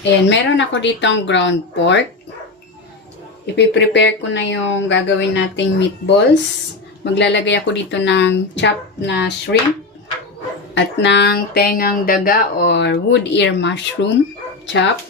Ayan, meron ako ditong ground pork. Ipiprepare ko na yung gagawin nating meatballs. Maglalagay ako dito ng chopped na shrimp at ng tengang daga or wood ear mushroom, chop,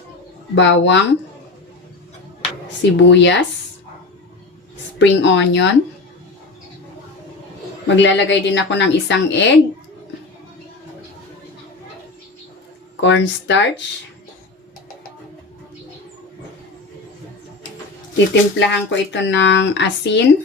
bawang, sibuyas, spring onion. Maglalagay din ako ng isang egg, cornstarch. Titimplahan ko ito ng asin,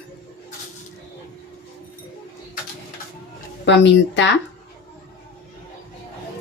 paminta.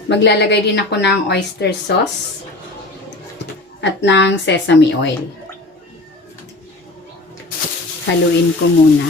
Maglalagay din ako ng oyster sauce at ng sesame oil. Haluin ko muna.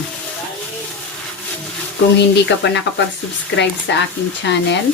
Kung hindi ka pa nakapag-subscribe sa aking channel,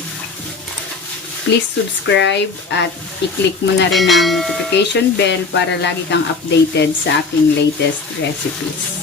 please subscribe at i-click mo na rin ang notification bell para lagi kang updated sa aking latest recipes.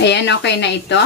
Ayan, okay na ito.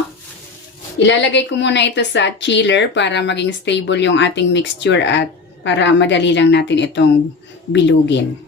Ilalagay ko muna ito sa chiller para maging stable yung ating mixture at para madali lang natin itong bilugin.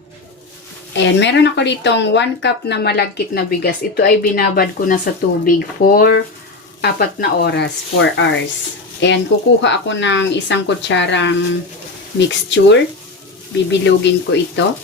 Ayan, meron ako ditong 1 cup na malagkit na bigas. Ito ay binabad ko na sa tubig for 4 na oras, 4 hours. Ayan, kukuha ako ng 1 kutsarang mixture. Bibilugin ko ito.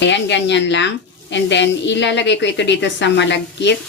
Ayan, ganyan lang. And then, ilalagay ko ito dito sa malagkit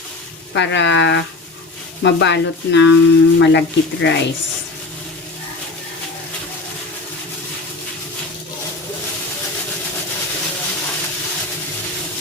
para mabalot ng malagkit rice.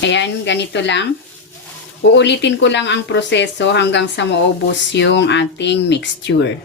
Ayan, ganito lang. Uulitin ko lang ang proseso hanggang sa maubos yung ating mixture.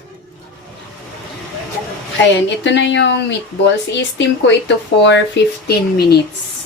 Ayan, ito na yung meatballs. I-steam ko ito for 15 minutes.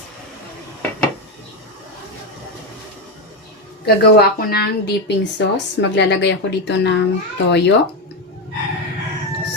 Gagawa ko ng dipping sauce. Maglalagay ako dito ng toyo,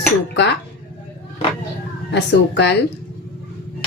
suka, asukal,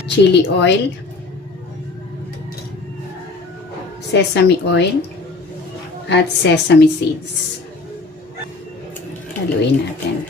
chili oil, sesame oil, at sesame seeds. Haluin natin.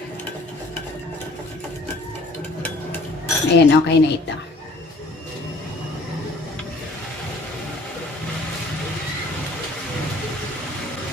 Ayan, okay na ito.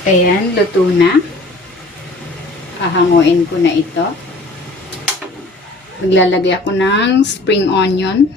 Ayan, luto na. Ahanguin ko na ito. Maglalagay ako ng spring onion.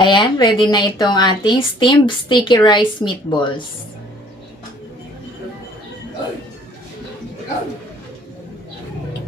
Ayan, ready na itong ating steamed sticky rice meatballs.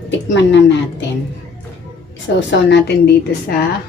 Tikman na natin. Sausaw natin dito sa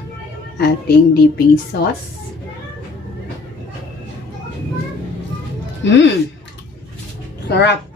ating dipping sauce. Sarap.